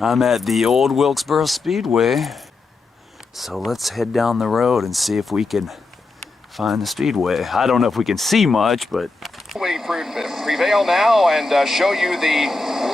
I'm at the old Wilkesboro Speedway, so let's head down the road and see if we can find the Speedway. I don't know if we can see much, but... We prevail now and show you the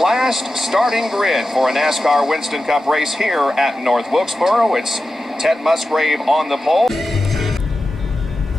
last starting grid for a NASCAR Winston Cup race here at North Wilkesboro. It's Ted Musgrave on the pole.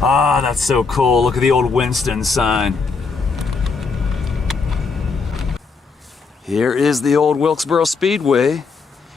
Ah, that's so cool. Look at the old Winston sign. Here is the old Wilkesboro Speedway.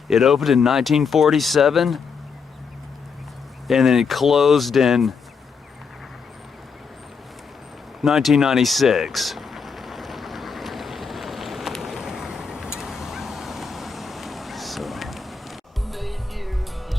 It opened in 1947, and then it closed in 1996. So.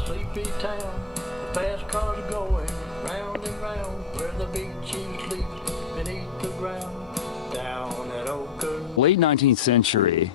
Sleepy town, the fast cars are going round and round, where the big cheese leaps beneath the ground, down at Oka. Late 19th century,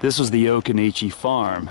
this was the Occaneechi farm,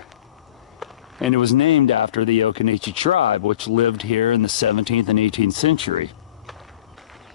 and it was named after the Occaneechi tribe, which lived here in the 17th and 18th century.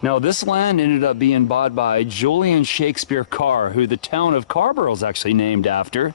Now, this land ended up being bought by Julian Shakespeare Carr, who the town of Carrboro is actually named after,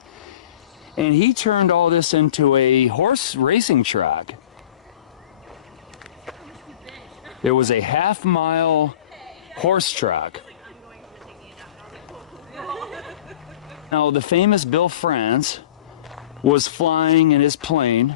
and he turned all this into a horse racing track. It was a half-mile horse track. Now, the famous Bill France was flying in his plane.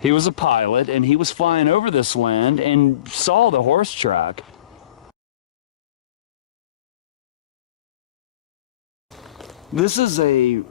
He was a pilot, and he was flying over this land and saw the horse track. This is a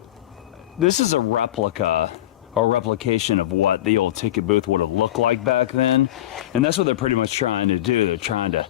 replica or replication of what the old ticket booth would have looked like back then, and that's what they're pretty much trying to do. They're trying to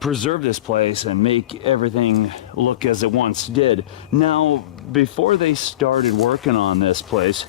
preserve this place and make everything look as it once did. Now, before they started working on this place,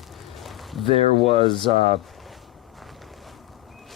there was the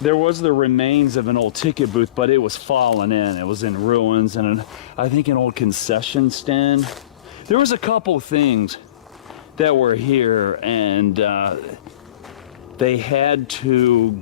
remains of an old ticket booth, but it was fallen in. It was in ruins, and I think an old concession stand. There was a couple things that were here, and they had to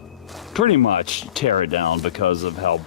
pretty much tear it down because of how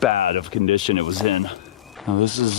bad of condition it was in. Now this is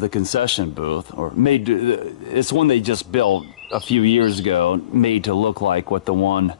the concession booth, or made to, it's one they just built a few years ago, made to look like what the one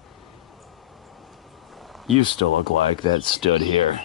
used to look like that stood here.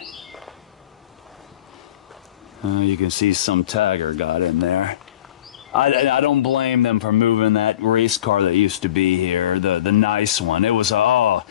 You can see some tagger got in there. I don't blame them for moving that race car that used to be here, the nice one. It was, oh,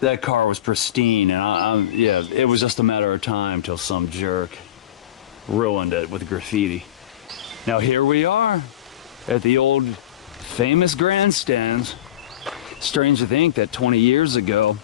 that car was pristine, and yeah, it was just a matter of time till some jerk ruined it with graffiti. Now here we are at the old famous grandstands. Strange to think that 20 years ago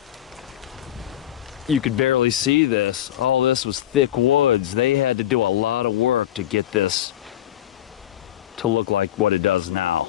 you could barely see this. All this was thick woods. They had to do a lot of work to get this to look like what it does now.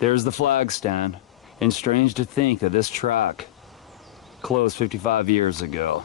There's the flag stand, and strange to think that this track closed 55 years ago.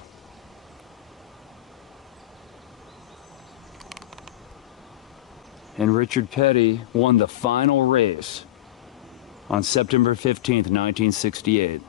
And Richard Petty won the final race on September 15th, 1968.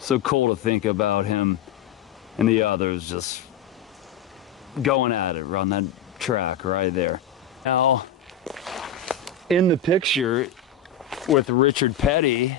So cool to think about him and the others just going at it on that track right there. Now, in the picture with Richard Petty,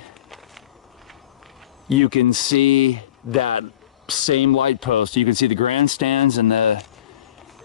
you can see that same light post. You can see the grandstands and the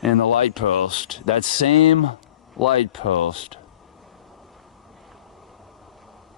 light post. That same light post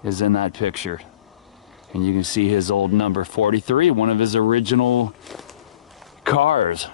is in that picture. And you can see his old number 43, one of his original cars.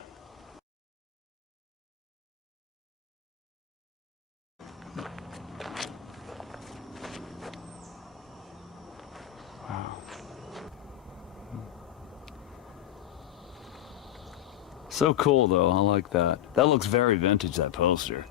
So cool though, I like that. That looks very vintage, that poster.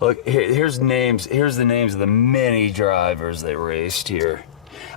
Look, here's the names of the many drivers that raced here.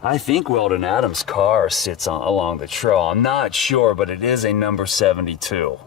I think Weldon Adams' car sits along the trail. I'm not sure, but it is a number 72.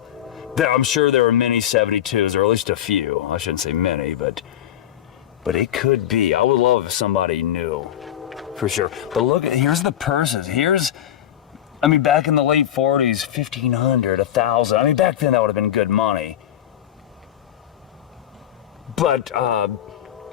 I'm sure there are many 72s, or at least a few. I shouldn't say many, but it could be. I would love if somebody knew, for sure. But look, here's the purses. I mean, back in the late 40s, 1,500, 1,000. I mean, back then that would have been good money. But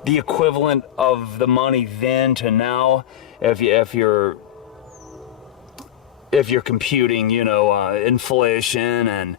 the equivalent of the money then to now, if you're computing, you know, inflation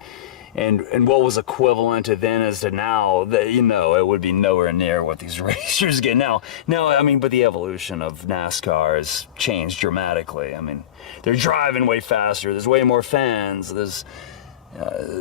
and what was equivalent to then as to now, that, you know, it would be nowhere near what these racers get now. I mean, but the evolution of NASCAR has changed dramatically. I mean, they're driving way faster. There's way more fans.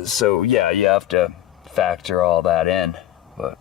So yeah, you have to factor all that in. But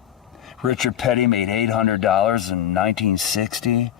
Richard Petty made $800 in 1960.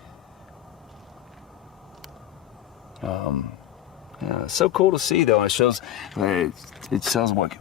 Yeah, it's so cool to see, though. It shows, it says what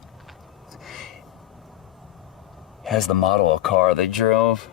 has the model of car they drove.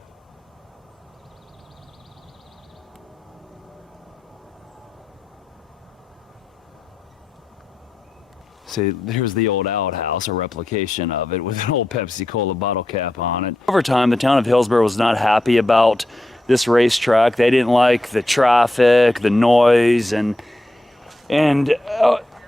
See, here's the old outhouse, a replication of it with an old Pepsi-Cola bottle cap on it. Over time, the town of Hillsborough was not happy about this racetrack. They didn't like the traffic, the noise, and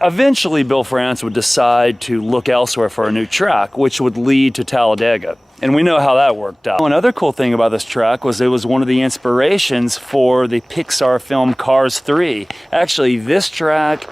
eventually Bill France would decide to look elsewhere for a new track, which would lead to Talladega. And we know how that worked out. Another cool thing about this track was it was one of the inspirations for the Pixar film Cars 3. Actually, this track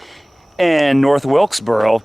and North Wilkesboro,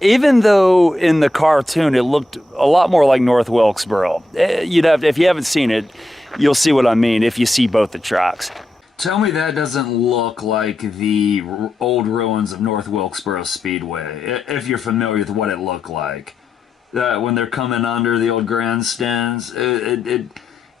even though in the cartoon it looked a lot more like North Wilkesboro, if you haven't seen it, you'll see what I mean if you see both the tracks. Tell me that doesn't look like the old ruins of North Wilkesboro Speedway, if you're familiar with what it looked like. When they're coming under the old grandstands, it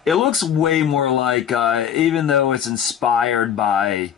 looks way more like, even though it's inspired by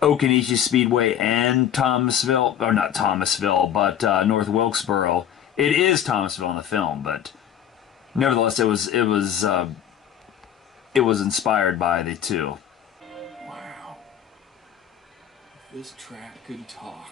Okanagan Speedway and Thomasville, or not Thomasville, but North Wilkesboro. It is Thomasville in the film, but nevertheless, it was inspired by the two. Wow. If this track could talk.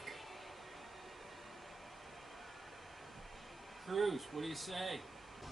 Cruz, what do you say?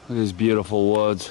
Look at these beautiful woods.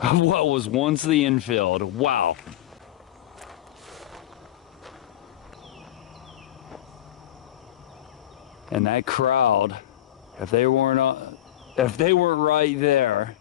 What was once the infield. Wow. And that crowd, if they weren't right there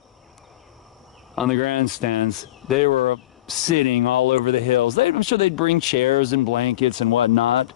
on the grandstands, they were sitting all over the hills. I'm sure they'd bring chairs and blankets and whatnot.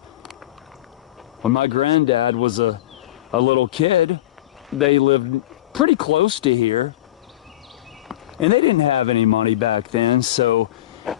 When my granddad was a little kid, they lived pretty close to here. And they didn't have any money back then, so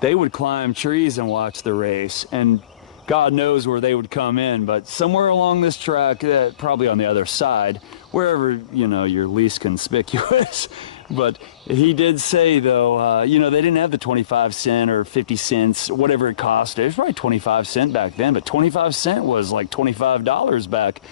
they would climb trees and watch the race. And God knows where they would come in, but somewhere along this track, probably on the other side, wherever, you know, you're least conspicuous. But he did say, though, you know, they didn't have the 25 cent or 50 cents, whatever it cost. It was probably 25 cent back then, but 25 cent was like $25 back,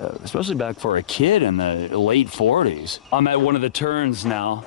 especially back for a kid in the late 40s. I'm at one of the turns now,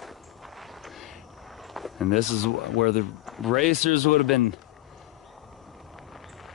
and this is where the racers would have been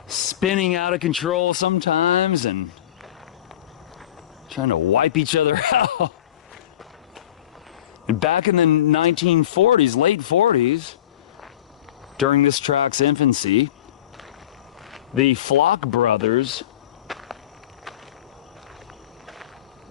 spinning out of control sometimes and trying to wipe each other out. And back in the 1940s, late 40s, during this track's infancy, the Flock brothers,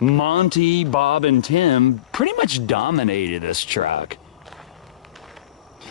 Monty, Bob, and Tim, pretty much dominated this track.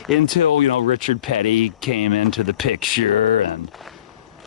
Until, you know, Richard Petty came into the picture, and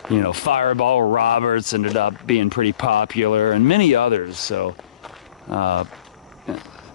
you know, Fireball Roberts ended up being pretty popular, and many others. So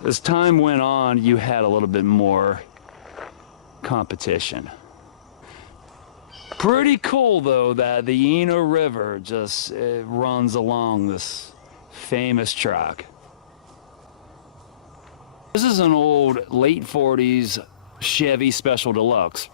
as time went on, you had a little bit more competition. Pretty cool, though, that the Eno River just runs along this famous track. This is an old late 40s Chevy Special Deluxe.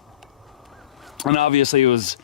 And obviously it was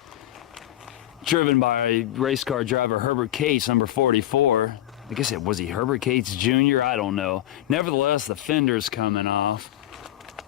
driven by race car driver Herbert Cates, number 44. I guess was he Herbert Cates Jr.? I don't know. Nevertheless, the fender's coming off.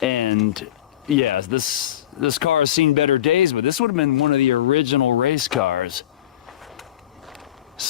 And yeah, this car has seen better days, but this would have been one of the original race cars.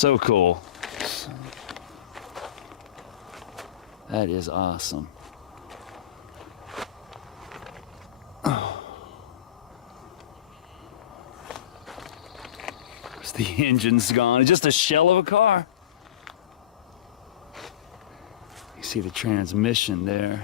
So cool. That is awesome. The engine's gone. It's just a shell of a car. You see the transmission there.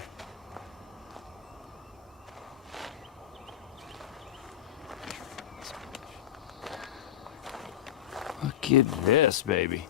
Look at this, baby.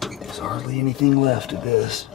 There's hardly anything left of this.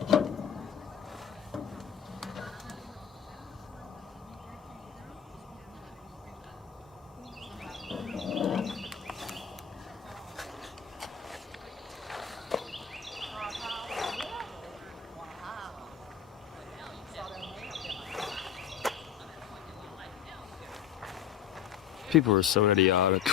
People are so idiotic.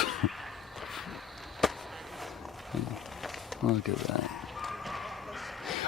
Look at that.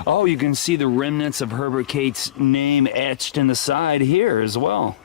Oh, you can see the remnants of Herbert Cates' name etched in the side here as well.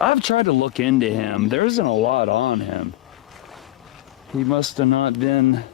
I've tried to look into him. There isn't a lot on him. He must have not been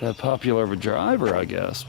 that popular of a driver, I guess.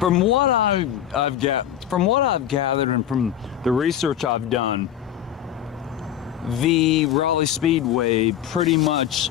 From what I've gathered and from the research I've done, the Raleigh Speedway pretty much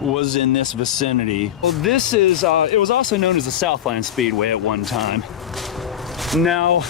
was in this vicinity. Well, this is, it was also known as the Southland Speedway at one time. Now,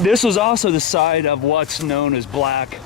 this was also the site of what's known as Black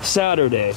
Saturday.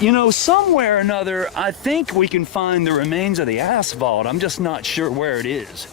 You know, somewhere or another, I think we can find the remains of the asphalt. I'm just not sure where it is.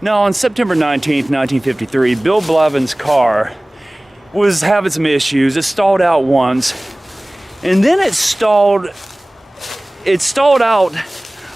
Now, on September 19th, 1953, Bill Blevin's car was having some issues. It stalled out once, and then it stalled out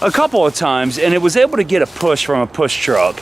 a couple of times, and it was able to get a push from a push truck,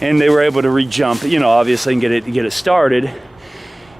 and they were able to re-jump, you know, obviously, and get it started.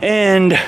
And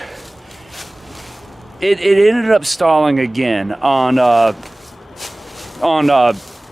it ended up stalling again on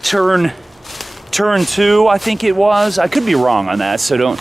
turn 2, I think it was. I could be wrong on that, so don't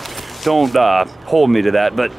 hold me to that. But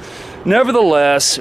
nevertheless,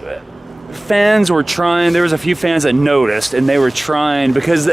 fans were trying. There was a few fans that noticed, and they were trying because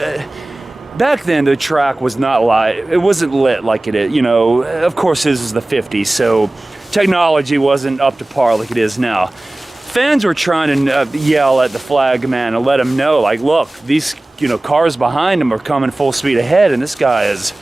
back then the track was not light. It wasn't lit like it is. You know, of course, this is the 50s, so technology wasn't up to par like it is now. Fans were trying to yell at the flag man and let him know, like, look, these cars behind him are coming full speed ahead, and this guy is,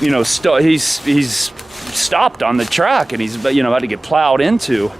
he's stopped on the track, and he's about to get plowed into.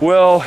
Well,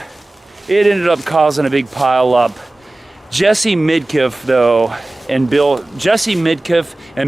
it ended up causing a big pile up. Jesse Midkiff and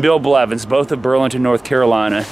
Bill Blevins, both of Burlington, North Carolina,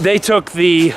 they took the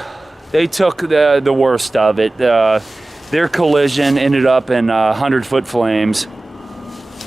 worst of it. Their collision ended up in 100-foot flames.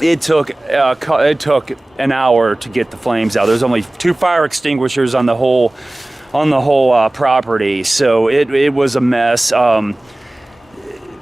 It took an hour to get the flames out. There's only 2 fire extinguishers on the whole property, so it was a mess.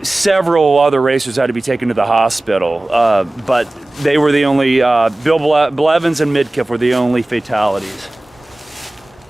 Several other racers had to be taken to the hospital, but they were the only, Blevins and Midkiff were the only fatalities.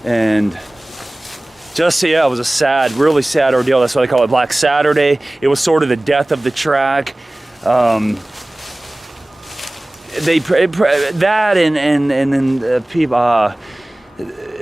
And it was a really sad ordeal. That's why they call it Black Saturday. It was sort of the death of the track.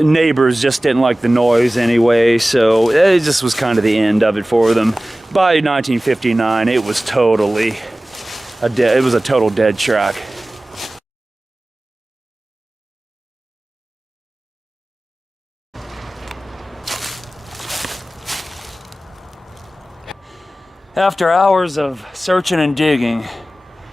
Neighbors just didn't like the noise anyway, so it just was kind of the end of it for them. By 1959, it was totally it was a total dead track. After hours of searching and digging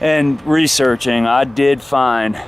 and researching, I did find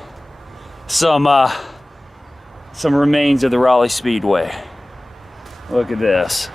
some some remains of the Raleigh Speedway. Look at this.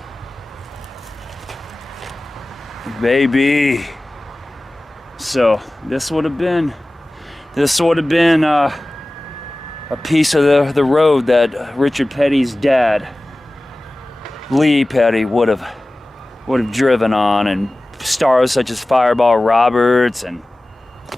Baby. So this would have been a piece of the road that Richard Petty's dad, Lee Petty, would have driven on, and stars such as Fireball Roberts and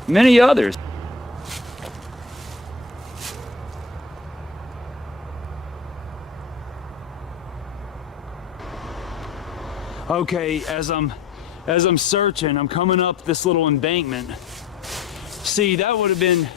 many others. Okay, as I'm searching, I'm coming up this little embankment. See, that would have been,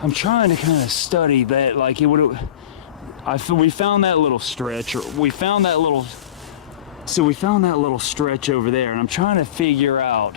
I'm trying to kind of study that, like it would have, we found that little stretch, or we found that little stretch over there, and I'm trying to figure out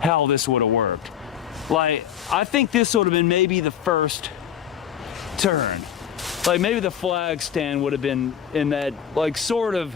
how this would have worked. Like, I think this would have been maybe the first turn. Like, maybe the flag stand would have been in that, like, sort of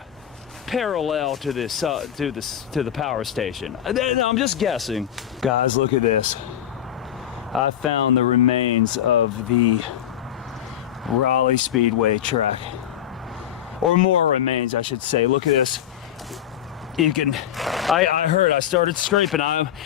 parallel to this to the power station. I'm just guessing. Guys, look at this. I found the remains of the Raleigh Speedway track, or more remains, I should say. Look at this. You can, I heard, I started scraping.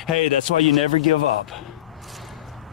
Hey, that's why you never give up.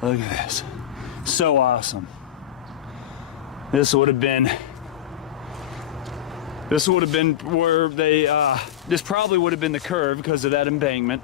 Look at this. So awesome. This would have been where they, this probably would have been the curve because of that embankment.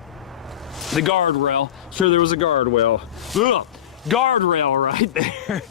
The guardrail. Sure, there was a guardrail. Ugh, guardrail right there.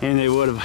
And they would have,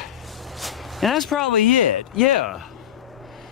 and that's probably it. Yeah.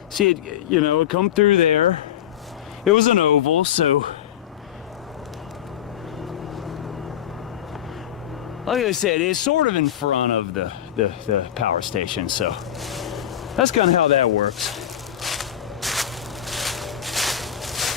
See, it, you know, it come through there. It was an oval, so like I said, it's sort of in front of the power station, so that's kind of how that works.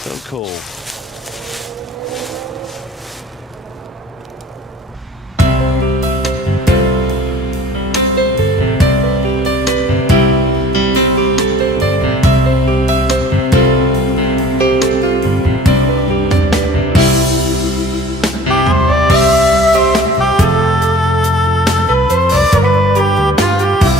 So cool.